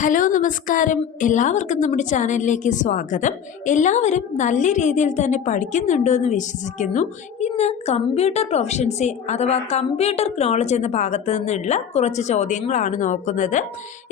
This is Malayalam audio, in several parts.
ഹലോ നമസ്കാരം, എല്ലാവർക്കും നമ്മുടെ ചാനലിലേക്ക് സ്വാഗതം. എല്ലാവരും നല്ല രീതിയിൽ തന്നെ പഠിക്കുന്നുണ്ടോ എന്ന് വിശ്വസിക്കുന്നു. ഇന്ന് കമ്പ്യൂട്ടർ പ്രൊഫഷൻസി അഥവാ കമ്പ്യൂട്ടർ നോളജ് എന്ന ഭാഗത്ത് നിന്നുള്ള കുറച്ച് ചോദ്യങ്ങളാണ് നോക്കുന്നത്.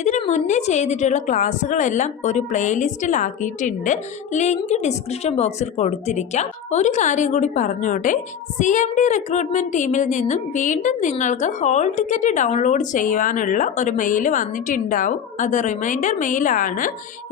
ഇതിന് മുന്നേ ചെയ്തിട്ടുള്ള ക്ലാസ്സുകളെല്ലാം ഒരു പ്ലേലിസ്റ്റിലാക്കിയിട്ടുണ്ട്. ലിങ്ക് ഡിസ്ക്രിപ്ഷൻ ബോക്സിൽ കൊടുത്തിരിക്കാം. ഒരു കാര്യം കൂടി പറഞ്ഞോട്ടെ, CMD റിക്രൂട്ട്മെൻറ്റ് ടീമിൽ നിന്നും വീണ്ടും നിങ്ങൾക്ക് ഹോൾ ടിക്കറ്റ് ഡൗൺലോഡ് ചെയ്യുവാനുള്ള ഒരു മെയിൽ വന്നിട്ടുണ്ടാവും. അത് റിമൈൻഡർ മെയിലാണ്.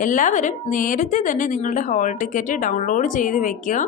എല്ലാവരും നേരത്തെ തന്നെ നിങ്ങളുടെ ഹോൾ ടിക്കറ്റ് ഡൗൺലോഡ് ചെയ്ത് വെക്കുക.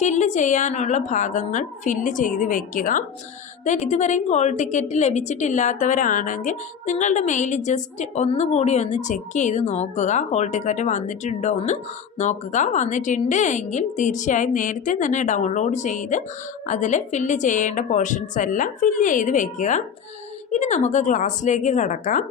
ഫില്ല് ചെയ്യാനുള്ള ഭാഗങ്ങൾ ഫില്ല് ചെയ്ത് വെക്കുക. ഇതുവരെയും ഹോൾ ടിക്കറ്റ് ലഭിച്ചിട്ടില്ലാത്തവരാണെങ്കിൽ നിങ്ങളുടെ മെയിൽ ജസ്റ്റ് ഒന്നുകൂടി ഒന്ന് ചെക്ക് ചെയ്ത് നോക്കുക. ഹോൾ ടിക്കറ്റ് വന്നിട്ടുണ്ടോ എന്ന് നോക്കുക. വന്നിട്ടുണ്ട് എങ്കിൽ തീർച്ചയായും നേരത്തെ തന്നെ ഡൗൺലോഡ് ചെയ്ത് അതിൽ ഫില്ല് ചെയ്യേണ്ട പോർഷൻസ് എല്ലാം ഫില്ല് ചെയ്ത് വെക്കുക. ഇനി നമുക്ക് ക്ലാസ്സിലേക്ക് കടക്കാം.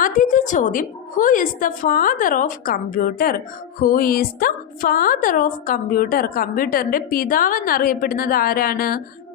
ആദ്യത്തെ ചോദ്യം, who is the father of computer? Who is the father of computer? കമ്പ്യൂട്ടറിൻ്റെ പിതാവ് എന്നറിയപ്പെടുന്നത് ആരാണ്?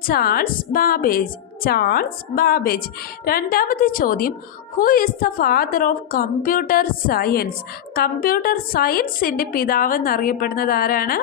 Charles Babbage. Charles Babbage. രണ്ടാമത്തെ ചോദ്യം, who is the father of computer science? Computer സയൻസിൻ്റെ പിതാവ് എന്നറിയപ്പെടുന്നത് ആരാണ്?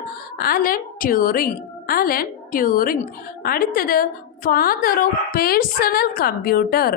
Alan Turing. Alan Turing. അടുത്തത്, father of personal computer.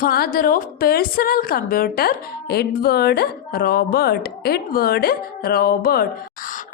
Father of personal computer Edward Robert. Edward Robert.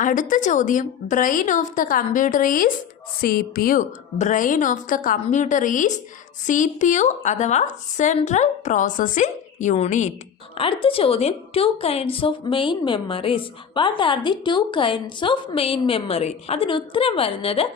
അടുത്ത ചോദ്യം, brain of the computer is CPU. Brain of the computer is CPU അഥവാ സെൻട്രൽ പ്രോസസ്സിംഗ് യൂണിറ്റ്. അടുത്ത ചോദ്യം, two kinds of main memories. What are the two kinds of main memory? അതിന് ഉത്തരം വരുന്നത്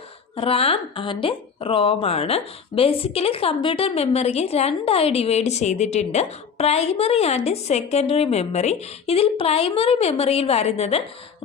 റാം ആൻഡ് റോം ആണ്. ബേസിക്കലി കമ്പ്യൂട്ടർ മെമ്മറിക്ക് രണ്ടായി ഡിവൈഡ് ചെയ്തിട്ടുണ്ട്, പ്രൈമറി ആൻഡ് സെക്കൻഡറി മെമ്മറി. ഇതിൽ പ്രൈമറി മെമ്മറിയിൽ വരുന്നത്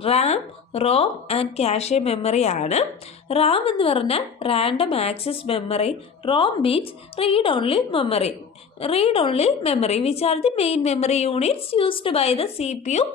RAM, ROM and cache memory ആണ്. റാം എന്ന് പറഞ്ഞാൽ random access memory. ROM means read only memory. Read only memory which are the main memory units used by the CPU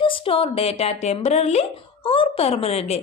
to store data temporarily or permanently.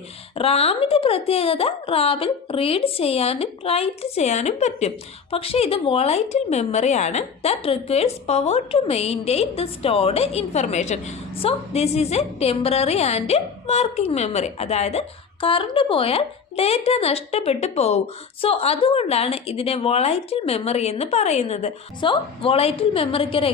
റാമിൻ്റെ പ്രത്യേകത, റാമിൽ റീഡ് ചെയ്യാനും റൈറ്റ് ചെയ്യാനും പറ്റും. പക്ഷേ ഇത് വോളൈറ്റിൽ മെമ്മറിയാണ്. That requires power to maintain the stored information. So this is a temporary and working memory. അതായത് കറണ്ട് പോയാൽ ഡേറ്റ നഷ്ടപ്പെട്ടു പോകും. സോ അതുകൊണ്ടാണ് ഇതിനെ വോളൈറ്റിൽ മെമ്മറി എന്ന് പറയുന്നത്. സോ വോളൈറ്റിൽ മെമ്മറിക്ക് ഒരു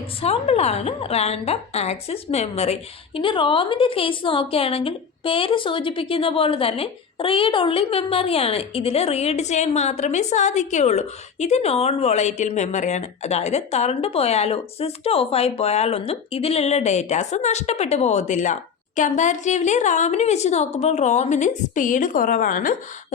എക്സാമ്പിളാണ് റാൻഡം ആക്സസ് മെമ്മറി. ഇനി റോമിൻ്റെ കേസ് നോക്കുകയാണെങ്കിൽ പേര് സൂചിപ്പിക്കുന്ന പോലെ തന്നെ റീഡ് ഓൺലി മെമ്മറിയാണ്. ഇതിൽ റീഡ് ചെയ്യാൻ മാത്രമേ സാധിക്കുകയുള്ളൂ. ഇത് നോൺ വോളൈറ്റിൽ മെമ്മറിയാണ്. അതായത് കറണ്ട് പോയാലോ സിസ്റ്റം ഓഫായി പോയാലോ ഒന്നും ഇതിലുള്ള ഡേറ്റാസ് നഷ്ടപ്പെട്ടു പോകത്തില്ല. കമ്പാരിറ്റീവ്ലി റാമിന് വെച്ച് നോക്കുമ്പോൾ റോമിന് സ്പീഡ് കുറവാണ്.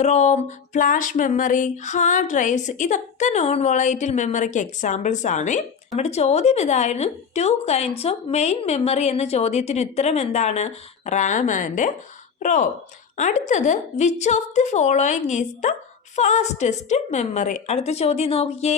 ROM, flash memory, hard drives ഇതൊക്കെ നോൺ വോളൈറ്റിൽ മെമ്മറിക്ക് എക്സാമ്പിൾസ് ആണ്. നമ്മുടെ ചോദ്യം ഇതായിരുന്നു, two kinds of main memory എന്ന ചോദ്യത്തിന് ഉത്തരം എന്താണ്? RAM and ROM. അടുത്തത്, which of the following is the fastest memory? അടുത്ത ചോദ്യം നോക്കിയേ,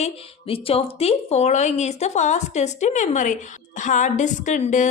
which of the following is the fastest memory? Hard disk ഉണ്ട്,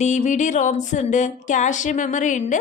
DVD റോംസ് ഉണ്ട്, ക്യാഷെ മെമ്മറി ഉണ്ട്,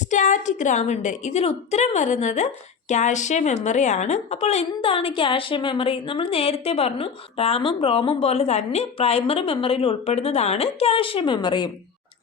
സ്റ്റാറ്റിക് റാം ഉണ്ട്. ഇതിൽ ഉത്തരം വരുന്നത് ക്യാഷെ മെമ്മറി ആണ്. അപ്പോൾ എന്താണ് ക്യാഷെ മെമ്മറി? നമ്മൾ നേരത്തെ പറഞ്ഞു, റാമും റോമും പോലെ തന്നെ പ്രൈമറി മെമ്മറിയിൽ ഉൾപ്പെടുന്നതാണ് ക്യാഷെ മെമ്മറിയും.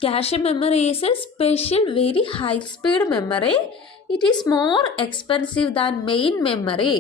Cache memory is A special very high speed memory. It is more expensive than main memory.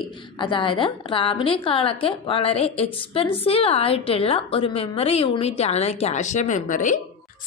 അതായത് റാമിനേക്കാളൊക്കെ വളരെ എക്സ്പെൻസീവ് ആയിട്ടുള്ള ഒരു മെമ്മറി യൂണിറ്റ് ആണ് ക്യാഷെ മെമ്മറി.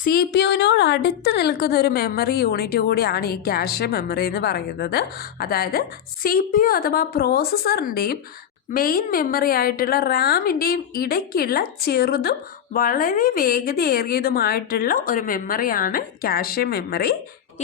CPUവിനോട് അടുത്ത് നിൽക്കുന്ന ഒരു മെമ്മറി യൂണിറ്റ് കൂടിയാണ് ഈ ക്യാഷെ മെമ്മറി എന്ന് പറയുന്നത്. അതായത് CPU അഥവാ പ്രോസസ്സറിൻ്റെയും മെയിൻ മെമ്മറി ആയിട്ടുള്ള റാമിൻ്റെയും ഇടയ്ക്കുള്ള ചെറുതും വളരെ വേഗതയേറിയതുമായിട്ടുള്ള ഒരു മെമ്മറിയാണ് cache memory.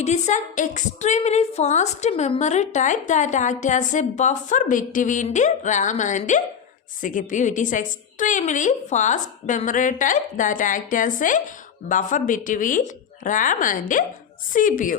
It is an extremely fast memory type that acts as a buffer between the RAM and CPU. It is extremely fast memory type that acts as a buffer between RAM and CPU.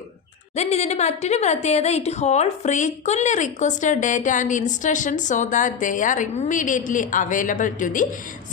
Then ഇതിൻ്റെ മറ്റൊരു പ്രത്യേകത, it hold frequently requested data and instructions so that they are immediately available to the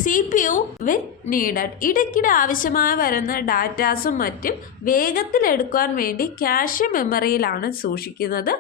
CPU when needed. ഇടയ്ക്കിടെ ആവശ്യമായി വരുന്ന ഡാറ്റാസും മറ്റും വേഗത്തിലെടുക്കാൻ വേണ്ടി ക്യാഷെ മെമ്മറിയിലാണ് സൂക്ഷിക്കുന്നത്.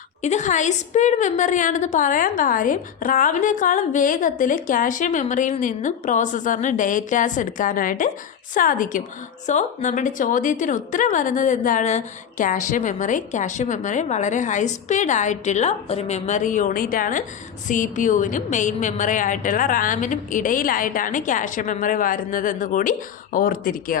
ഇത് ഹൈ സ്പീഡ് മെമ്മറിയാണെന്ന് പറയാൻ കാര്യം റാമിനേക്കാളും വേഗത്തിൽ ക്യാഷെ മെമ്മറിയിൽ നിന്നും പ്രോസസ്സറിന് ഡേറ്റാസ് എടുക്കാനായിട്ട് സാധിക്കും. സോ നമ്മുടെ ചോദ്യത്തിന് ഉത്തരം വരുന്നത് എന്താണ്? ക്യാഷെ മെമ്മറി വളരെ ഹൈ സ്പീഡ് ആയിട്ടുള്ള ഒരു മെമ്മറി യൂണിറ്റ് ആണ്. CPU-വിനും മെയിൻ മെമ്മറി ആയിട്ടുള്ള റാമിനും ഇടയിലായിട്ടാണ് ക്യാഷെ മെമ്മറി വരുന്നതെന്ന് കൂടി ഓർത്തിരിക്കുക.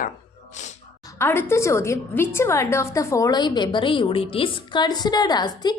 അടുത്ത ചോദ്യം, which one of the following memory unit is considered as the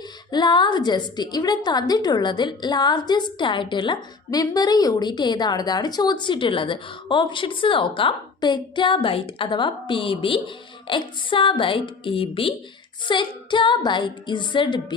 largest? ഇവിടെ തന്നിട്ടുള്ളതിൽ ലാർജസ്റ്റ് ആയിട്ടുള്ള മെമ്മറി യൂണിറ്റ് ഏതാണെന്നാണ് ചോദിച്ചിട്ടുള്ളത്. ഓപ്ഷൻസ് നോക്കാം. പെറ്റാബൈറ്റ് അഥവാ PB, exabyte EB, zettabyte ZB,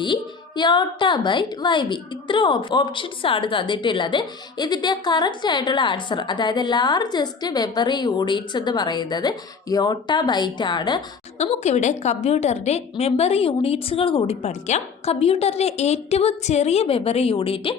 yottabyte YB. ഇത്ര ഓപ്ഷൻസ് ആണ് തന്നിട്ടുള്ളത്. ഇതിൻ്റെ കറക്റ്റ് ആയിട്ടുള്ള ആൻസർ, അതായത് ലാർജസ്റ്റ് മെമ്മറി യൂണിറ്റ്സ് എന്ന് പറയുന്നത് യോട്ടാബൈറ്റ് ആണ്. നമുക്കിവിടെ കമ്പ്യൂട്ടറിൻ്റെ മെമ്മറി യൂണിറ്റ്സുകൾ കൂടി പഠിക്കാം. കമ്പ്യൂട്ടറിൻ്റെ ഏറ്റവും ചെറിയ മെമ്മറി യൂണിറ്റ്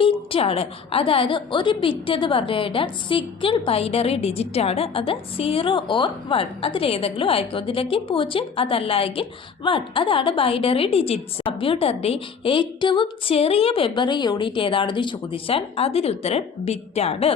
ബിറ്റാണ്. അതായത് ഒരു ബിറ്റ് എന്ന് പറഞ്ഞു കഴിഞ്ഞാൽ സിംഗിൾ ബൈനറി ഡിജിറ്റ് ആണ്. അത് 0 or 1, അതിലേതെങ്കിലും ആയിരിക്കും. ഒന്നില്ലെങ്കിൽ 0, അതല്ല എങ്കിൽ 1, അതാണ് ബൈനറി ഡിജിറ്റ്സ്. കമ്പ്യൂട്ടറിൻ്റെ ഏറ്റവും ചെറിയ മെമ്മറി യൂണിറ്റ് ഏതാണെന്ന് ചോദിച്ചാൽ അതിനുത്തരം ബിറ്റാണ്.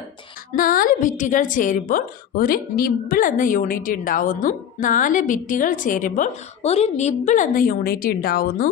4 ബിറ്റുകൾ ചേരുമ്പോൾ ഒരു നിബിൾ എന്ന യൂണിറ്റ് ഉണ്ടാവുന്നു. 4 ബിറ്റുകൾ ചേരുമ്പോൾ ഒരു നിബിൾ എന്ന യൂണിറ്റ് ഉണ്ടാവുന്നു.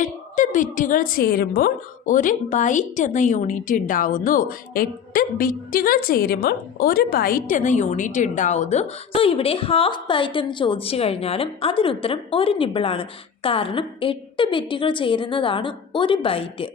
8 ബിറ്റുകൾ ചേരുമ്പോൾ ഒരു ബൈറ്റ് എന്ന യൂണിറ്റ് ഉണ്ടാവുന്നു. 8 ബിറ്റുകൾ ചേരുമ്പോൾ ഒരു ബൈറ്റ് എന്ന യൂണിറ്റ് ഉണ്ടാവുന്നു. സോ ഇവിടെ ഹാഫ് ബൈറ്റ് എന്ന് ചോദിച്ചു കഴിഞ്ഞാലും അതിനുത്തരം ഒരു നിബിളാണ്. കാരണം 8 ബിറ്റുകൾ ചേരുന്നതാണ് ഒരു ബൈറ്റ്,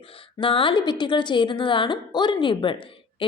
4 ബിറ്റുകൾ ചേരുന്നതാണ് ഒരു നിബിൾ.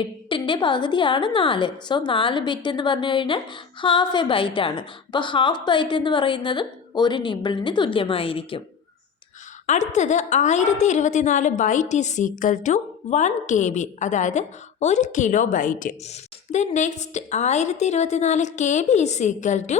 8ൻ്റെ പകുതിയാണ് 4. സോ 4 ബിറ്റ് എന്ന് പറഞ്ഞു കഴിഞ്ഞാൽ ഹാഫ് എ ബൈറ്റ് ആണ്. അപ്പോൾ ഹാഫ് ബൈറ്റ് എന്ന് പറയുന്നത് ഒരു നിബിളിന് തുല്യമായിരിക്കും. അടുത്തത് 1024 byte is equal to 1 KB, അതായത് 1 kilo byte. Then next 1024 KB is equal to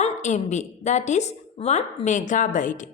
1 MB, that is 1 megabyte.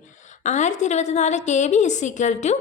1024 KB is equal to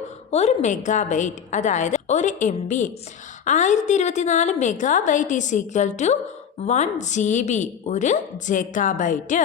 1 megabyte, അതായത് 1 MB. 1024 megabyte is equal to 1 GB, 1 gigabyte.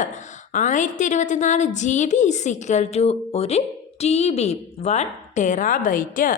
1024 GB is equal to 1 TB, 1 terabyte.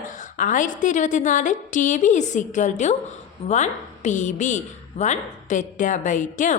1024 TB is equal to 1 PB, 1 petabyte.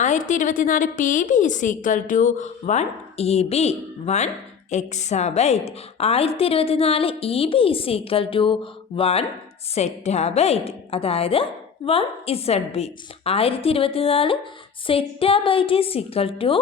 1024 PB is equal to 1 EB, 1 exabyte. 1024 EB is equal to 1 zettabyte, അതായത് 1 ZB. 1024 zettabyte is equal to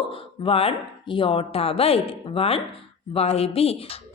1 yottabyte, 1 YB.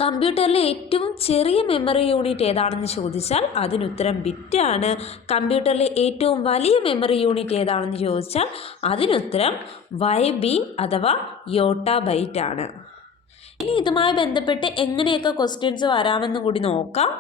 കമ്പ്യൂട്ടറിലെ ഏറ്റവും ചെറിയ മെമ്മറി യൂണിറ്റ് ഏതാണെന്ന് ചോദിച്ചാൽ അതിനുത്തരം ബിറ്റാണ്. കമ്പ്യൂട്ടറിലെ ഏറ്റവും വലിയ മെമ്മറി യൂണിറ്റ് ഏതാണെന്ന് ചോദിച്ചാൽ അതിനുത്തരം YB അഥവാ യോട്ടാബൈറ്റ് ആണ്. ഇനി ഇതുമായി ബന്ധപ്പെട്ട് എങ്ങനെയൊക്കെ ക്വസ്റ്റ്യൻസ് വരാമെന്ന് കൂടി നോക്കാം.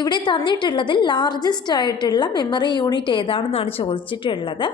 ഇവിടെ തന്നിട്ടുള്ളതിൽ ലാർജസ്റ്റ് ആയിട്ടുള്ള മെമ്മറി യൂണിറ്റ് ഏതാണെന്നാണ് ചോദിച്ചിട്ടുള്ളത്.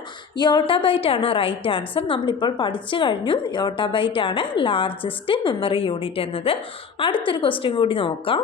യോട്ടാബൈറ്റ് ആണ് റൈറ്റ് ആൻസർ. നമ്മളിപ്പോൾ പഠിച്ചു കഴിഞ്ഞു, യോട്ടാബൈറ്റ് ആണ് ലാർജസ്റ്റ് മെമ്മറി യൂണിറ്റ് എന്നത്. അടുത്തൊരു ക്വസ്റ്റ്യൻ കൂടി നോക്കാം.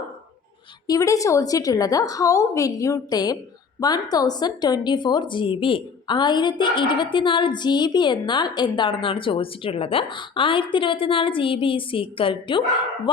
ഇവിടെ ചോദിച്ചിട്ടുള്ളത് how will you term 1024 GB? 1024 GB എന്നാൽ എന്താണെന്നാണ് ചോദിച്ചിട്ടുള്ളത്. 1024 GB is equal to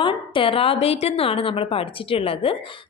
1 terabyte എന്നാണ് നമ്മൾ പഠിച്ചിട്ടുള്ളത്.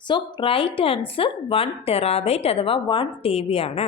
സോ റൈറ്റ് ആൻസർ 1 ടെറാബൈറ്റ് അഥവാ 1 TB ആണ്.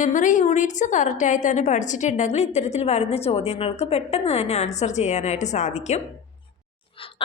മെമ്മറി യൂണിറ്റ്സ് കറക്റ്റായി തന്നെ പഠിച്ചിട്ടുണ്ടെങ്കിൽ ഇത്തരത്തിൽ വരുന്ന ചോദ്യങ്ങൾക്ക് പെട്ടെന്ന് തന്നെ ആൻസർ ചെയ്യാനായിട്ട് സാധിക്കും.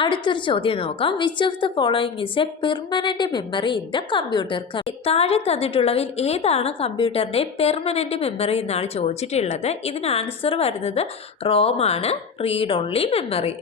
അടുത്തൊരു ചോദ്യം നോക്കാം. Which of the following is A permanent memory in the computer? താഴെ തന്നിട്ടുള്ളവയിൽ ഏതാണ് കമ്പ്യൂട്ടറിൻ്റെ പെർമനൻറ്റ് മെമ്മറി എന്നാണ് ചോദിച്ചിട്ടുള്ളത്. ഇതിന് ആൻസർ വരുന്നത് റോമാണ്, റീഡ് ഓൺലി മെമ്മറി.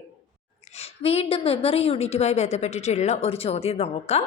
വീണ്ടും മെമ്മറി യൂണിറ്റുമായി ബന്ധപ്പെട്ടിട്ടുള്ള ഒരു ചോദ്യം നോക്കാം.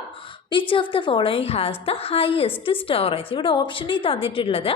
Which of the following has the highest storage? ഇവിടെ ഓപ്ഷനിൽ തന്നിട്ടുള്ളത്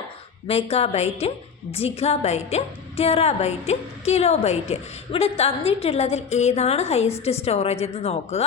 മെഗാബൈറ്റ്, ജിഗാബൈറ്റ്, ടെറാബൈറ്റ്, കിലോബൈറ്റ്. ഇവിടെ തന്നിട്ടുള്ളതിൽ ഏതാണ് ഹയസ്റ്റ് സ്റ്റോറേജ് എന്ന് നോക്കുക,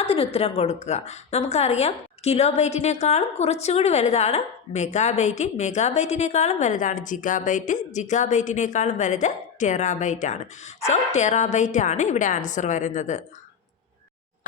അതിനുത്തരം കൊടുക്കുക. നമുക്കറിയാം കിലോബൈറ്റിനേക്കാളും കുറച്ചുകൂടി വലുതാണ് മെഗാബൈറ്റ്, മെഗാബൈറ്റിനേക്കാളും വലുതാണ് ജിഗാബൈറ്റ്, ജിഗാബൈറ്റിനേക്കാളും വലുത് ടെറാബൈറ്റ് ആണ്. സോ ടെറാബൈറ്റ് ആണ് ഇവിടെ ആൻസർ വരുന്നത്.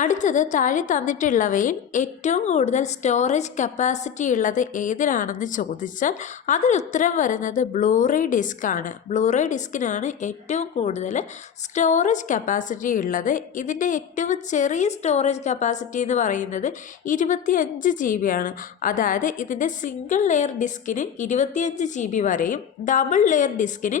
അടുത്തത് താഴെ തന്നിട്ടുള്ളവയിൽ ഏറ്റവും കൂടുതൽ സ്റ്റോറേജ് കപ്പാസിറ്റി ഉള്ളത് ഏതിലാണെന്ന് ചോദിച്ചാൽ അതിനുത്തരം വരുന്നത് ബ്ലൂറേ ഡിസ്ക് ആണ്. ബ്ലൂറേ ഡിസ്കിനാണ് ഏറ്റവും കൂടുതൽ സ്റ്റോറേജ് കപ്പാസിറ്റി ഉള്ളത്. ഇതിൻ്റെ ഏറ്റവും ചെറിയ സ്റ്റോറേജ് കപ്പാസിറ്റി എന്ന് പറയുന്നത് 25 GB ആണ്. അതായത് ഇതിൻ്റെ സിംഗിൾ ലെയർ ഡിസ്കിന് 25 GB വരെയും ഡബിൾ ലെയർ ഡിസ്കിന്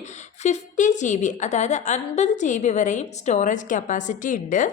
50 GB അതായത് 50 GB വരെയും സ്റ്റോറേജ് കപ്പാസിറ്റി ഉണ്ട്.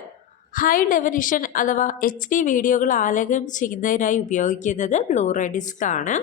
ഹൈ ഡെഫിനിഷൻ അഥവാ HD വീഡിയോകൾ ആലേഖനം ചെയ്യുന്നതിനായി ഉപയോഗിക്കുന്നത് ബ്ലൂറേ ഡിസ്ക് ആണ്.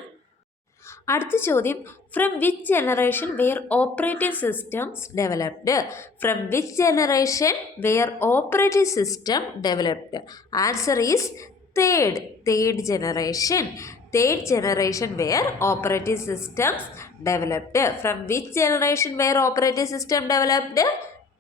അടുത്ത ചോദ്യം, from which generation were operating systems developed? From which generation were operating system developed? Answer is third generation. Third generation where operating systems developed. From which generation where operating system developed?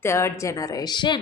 Third generation.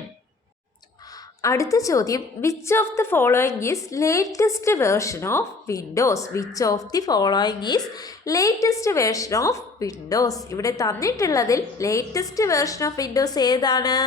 അടുത്ത ചോദ്യം, which of the following is latest version of Windows? Which of the following is latest version of Windows? ഇവിടെ തന്നിട്ടുള്ളതിൽ ലേറ്റസ്റ്റ് വേർഷൻ ഓഫ് വിൻഡോസ് ഏതാണ്?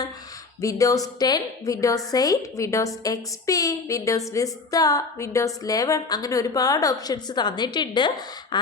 Windows 10, Windows 8, Windows XP, Windows Vista, Windows 11 അങ്ങനെ ഒരുപാട് ഓപ്ഷൻസ് തന്നിട്ടുണ്ട്.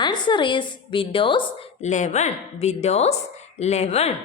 Answer is Windows 11. വിൻഡോസ് 11.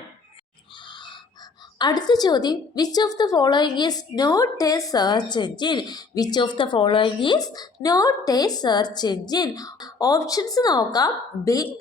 അടുത്ത ചോദ്യം, which of the following is not a search engine? Which of the following is not a search engine? Options നോക്കാം. Bing,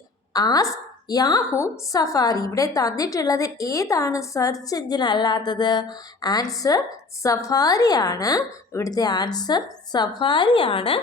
Ask, Yahoo, Safari. ഇവിടെ തന്നിട്ടുള്ളത് ഏതാണ് സെർച്ച് എൻജിൻ അല്ലാത്തത്? ആൻസർ സഫാരിയാണ്. ഇവിടുത്തെ ആൻസർ സഫാരിയാണ്.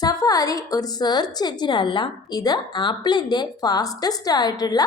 സഫാരി ഒരു സെർച്ച് എൻജിൻ അല്ല. ഇത് ആപ്പിളിൻ്റെ ഫാസ്റ്റസ്റ്റ് ആയിട്ടുള്ള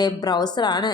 വെബ് ബ്രൗസറാണ്.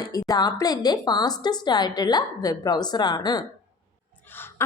വെബ് ബ്രൗസറാണ്.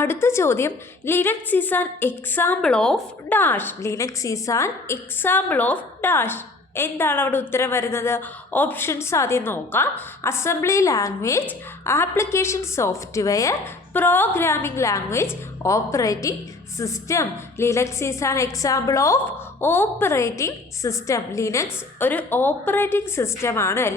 അടുത്ത ചോദ്യം, Linux is an example of dash? Linux is an example of dash? എന്താണ് അവിടെ ഉത്തരം വരുന്നത്? ഓപ്ഷൻസ് ആദ്യം നോക്കാം. Assembly language, application software, programming language, operating system. Linux is an example of operating system. Linux ഒരു ഓപ്പറേറ്റിംഗ്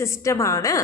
സിസ്റ്റമാണ്.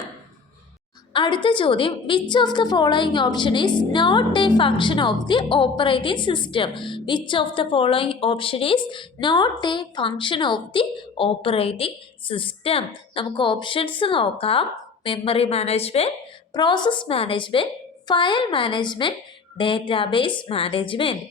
അടുത്ത ചോദ്യം, which of the following option is not a function of the operating system? Which of the following option is not a function of the operating system? നമുക്ക് ഓപ്ഷൻസ് നോക്കാം. Memory management, process management, file management, database management.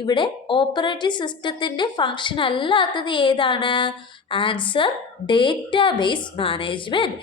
ഇവിടെ ഓപ്പറേറ്റിംഗ് സിസ്റ്റത്തിൻ്റെ ഫങ്ഷൻ അല്ലാത്തത് ഏതാണ്? Answer database management.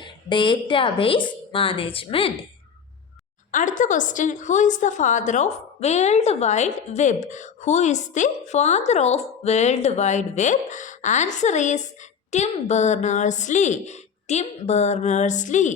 അടുത്ത question, who is the father of world wide web? Who is the father of world wide web? Answer is Tim Berners Lee.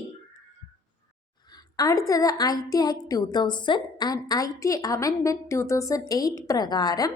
അടുത്തത് IT act 2000 and IT amendment 2008 പ്രകാരം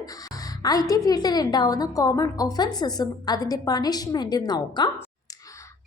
IT ഫീൽഡിൽ ഉണ്ടാവുന്ന കോമൺ ഒഫൻസസും അതിൻ്റെ പണിഷ്മെൻറ്റും നോക്കാം.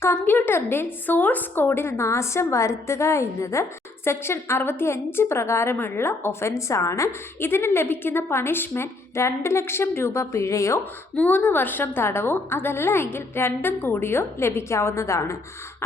കമ്പ്യൂട്ടറിൻ്റെ സോഴ്സ് കോഡിൽ നാശം വരുത്തുക എന്നത് സെക്ഷൻ 65 പ്രകാരമുള്ള ഒഫൻസാണ്. ഇതിന് ലഭിക്കുന്ന പണിഷ്മെൻറ്റ് 2 ലക്ഷം രൂപ പിഴയോ 3 വർഷം തടവോ അതല്ല എങ്കിൽ രണ്ടും കൂടിയോ ലഭിക്കാവുന്നതാണ്.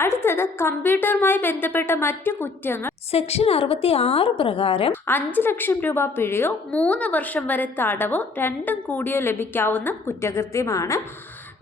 അടുത്തത് കമ്പ്യൂട്ടറുമായി ബന്ധപ്പെട്ട മറ്റു കുറ്റങ്ങൾ സെക്ഷൻ 66 പ്രകാരം 5 ലക്ഷം രൂപ പിഴയോ 3 വർഷം വരെ തടവോ രണ്ടും കൂടിയോ ലഭിക്കാവുന്ന കുറ്റകൃത്യമാണ്.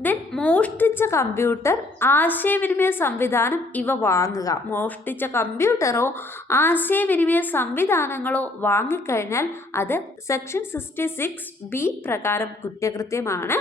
ദെൻ മോഷ്ടിച്ച കമ്പ്യൂട്ടർ, ആശയവിനിമയ സംവിധാനം ഇവ വാങ്ങുക. മോഷ്ടിച്ച കമ്പ്യൂട്ടറോ ആശയവിനിമയ സംവിധാനങ്ങളോ വാങ്ങിക്കഴിഞ്ഞാൽ അത് സെക്ഷൻ 66B പ്രകാരം കുറ്റകൃത്യമാണ്.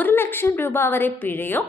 1 ലക്ഷം രൂപ വരെ പിഴയോ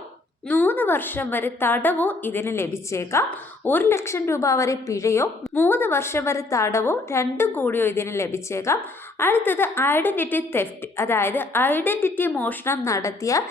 3 വർഷം വരെ തടവോ ഇതിന് ലഭിച്ചേക്കാം. 1 ലക്ഷം രൂപ വരെ പിഴയോ 3 വർഷം വരെ തടവോ രണ്ടും കൂടിയോ ഇതിന് ലഭിച്ചേക്കാം. അടുത്തത് ഐഡൻറ്റിറ്റി തെഫ്റ്റ്, അതായത് ഐഡൻറ്റിറ്റി മോഷണം നടത്തിയ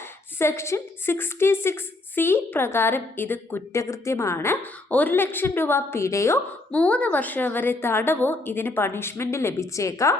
സെക്ഷൻ 66C പ്രകാരം ഇത് കുറ്റകൃത്യമാണ്. 1 ലക്ഷം രൂപ പിഴയോ 3 വർഷം വരെ തടവോ ഇതിന് പണിഷ്മെൻറ്റ് ലഭിച്ചേക്കാം.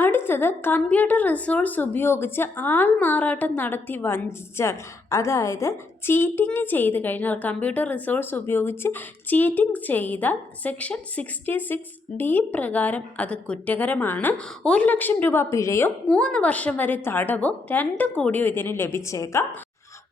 അടുത്തത് കമ്പ്യൂട്ടർ റിസോഴ്സ് ഉപയോഗിച്ച് ആൾമാറാട്ടം നടത്തി വഞ്ചിച്ചാൽ, അതായത് ചീറ്റിംഗ് ചെയ്ത് കഴിഞ്ഞാൽ, കമ്പ്യൂട്ടർ റിസോഴ്സ് ഉപയോഗിച്ച് ചീറ്റിംഗ് ചെയ്താൽ സെക്ഷൻ 66D പ്രകാരം അത് കുറ്റകരമാണ്. 1 ലക്ഷം രൂപ പിഴയോ 3 വർഷം വരെ തടവോ രണ്ടും കൂടിയോ ഇതിന് ലഭിച്ചേക്കാം.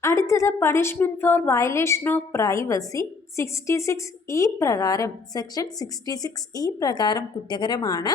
അടുത്തത് punishment four violation of privacy 66E പ്രകാരം, സെക്ഷൻ 66E പ്രകാരം കുറ്റകരമാണ്.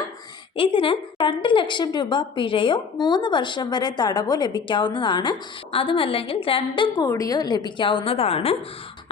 ഇതിന് 2 ലക്ഷം രൂപ പിഴയോ 3 വർഷം വരെ തടവോ ലഭിക്കാവുന്നതാണ്. അതുമല്ലെങ്കിൽ രണ്ടും കൂടിയോ ലഭിക്കാവുന്നതാണ്.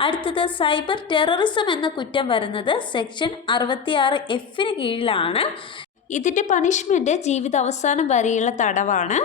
അടുത്തത് സൈബർ ടെററിസം എന്ന കുറ്റം വരുന്നത് സെക്ഷൻ 66Fന് കീഴിലാണ്. ഇതിൻ്റെ പണിഷ്മെൻറ്റ് ജീവിതാവസാനം വരെയുള്ള തടവാണ്.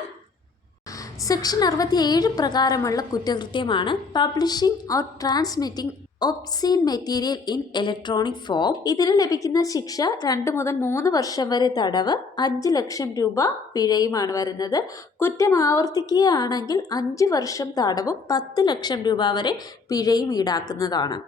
സെക്ഷൻ 67 പ്രകാരമുള്ള കുറ്റകൃത്യമാണ് publishing or transmitting obscene material in electronic form. ഇതിന് ലഭിക്കുന്ന ശിക്ഷ 2 മുതൽ 3 വർഷം വരെ തടവ്, 5 ലക്ഷം രൂപ പിഴയുമാണ് വരുന്നത്. കുറ്റം ആവർത്തിക്കുകയാണെങ്കിൽ 5 വർഷം തടവും 10 ലക്ഷം രൂപ വരെ പിഴയും ഈടാക്കുന്നതാണ്.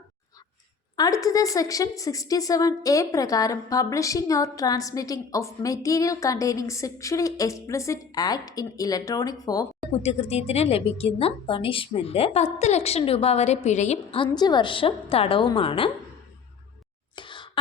അടുത്തത് സെക്ഷൻ 67A പ്രകാരം publishing or transmitting of material containing sexually explicit act in electronic form കുറ്റകൃത്യത്തിന് ലഭിക്കുന്ന പണിഷ്മെൻറ്റ് 10 ലക്ഷം രൂപ വരെ പിഴയും 5 വർഷം തടവുമാണ്.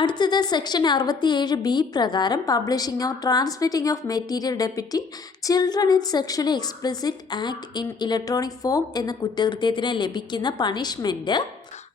അടുത്തത് സെക്ഷൻ 67B പ്രകാരം publishing or transmitting of material depicting children in sexually explicit act in electronic form എന്ന കുറ്റകൃത്യത്തിന് ലഭിക്കുന്ന പണിഷ്മെൻറ്റ്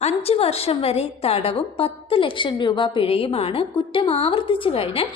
5 വർഷം വരെ തടവും 10 ലക്ഷം രൂപ പിഴയുമാണ്. കുറ്റം ആവർത്തിച്ചു കഴിഞ്ഞാൽ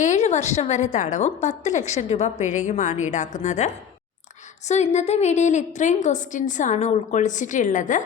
7 വർഷം വരെ തടവും 10 ലക്ഷം രൂപ പിഴയുമാണ് ഈടാക്കുന്നത്. സോ ഇന്നത്തെ വീഡിയോയിൽ ഇത്രയും ക്വസ്റ്റ്യൻസ് ആണ് ഉൾക്കൊള്ളിച്ചിട്ടുള്ളത്.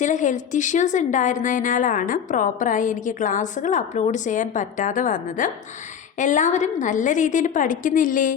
ചില ഹെൽത്ത് ഇഷ്യൂസ് ഉണ്ടായിരുന്നതിനാലാണ് പ്രോപ്പറായി എനിക്ക് ക്ലാസ്സുകൾ അപ്ലോഡ് ചെയ്യാൻ പറ്റാതെ വന്നത്. എല്ലാവരും നല്ല രീതിയിൽ പഠിക്കുന്നില്ലേ?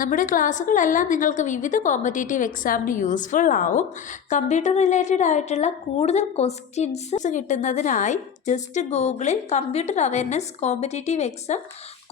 നമ്മുടെ ക്ലാസ്സുകളെല്ലാം നിങ്ങൾക്ക് വിവിധ കോമ്പറ്റേറ്റീവ് എക്സാമിന് യൂസ്ഫുൾ ആവും. കമ്പ്യൂട്ടർ റിലേറ്റഡ് ആയിട്ടുള്ള കൂടുതൽ ക്വസ്റ്റ്യൻസ് കിട്ടുന്നതിനായി ജസ്റ്റ് ഗൂഗിളിൽ computer awareness competitive exam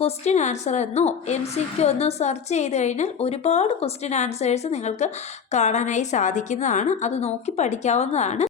question answer എന്നോ MCQ എന്നോ സെർച്ച് ചെയ്ത് കഴിഞ്ഞാൽ ഒരുപാട് ക്വസ്റ്റ്യൻ ആൻസേഴ്സ് നിങ്ങൾക്ക് കാണാനായി സാധിക്കുന്നതാണ്. അത് നോക്കി പഠിക്കാവുന്നതാണ്.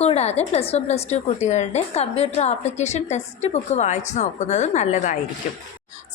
കൂടാതെ +1 +2 കുട്ടികളുടെ കമ്പ്യൂട്ടർ ആപ്ലിക്കേഷൻ ടെക്സ്റ്റ് ബുക്ക് വായിച്ചു നോക്കുന്നത് നല്ലതായിരിക്കും.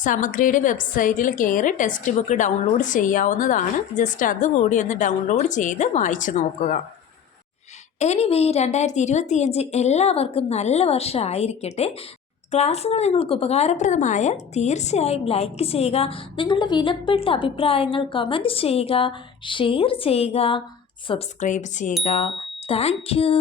സമഗ്രയുടെ വെബ്സൈറ്റിൽ കയറി ടെക്സ്റ്റ് ബുക്ക് ഡൗൺലോഡ് ചെയ്യാവുന്നതാണ്. ജസ്റ്റ് അതുകൂടി ഒന്ന് ഡൗൺലോഡ് ചെയ്ത് വായിച്ചു നോക്കുക. എനിവേ 2025 എല്ലാവർക്കും നല്ല വർഷം ആയിരിക്കട്ടെ. ക്ലാസ്സുകൾ നിങ്ങൾക്ക് ഉപകാരപ്രദമായ തീർച്ചയായും ലൈക്ക് ചെയ്യുക. നിങ്ങളുടെ വിലപ്പെട്ട അഭിപ്രായങ്ങൾ കമൻറ്റ് ചെയ്യുക, ഷെയർ ചെയ്യുക, സബ്സ്ക്രൈബ് ചെയ്യുക. Thank you.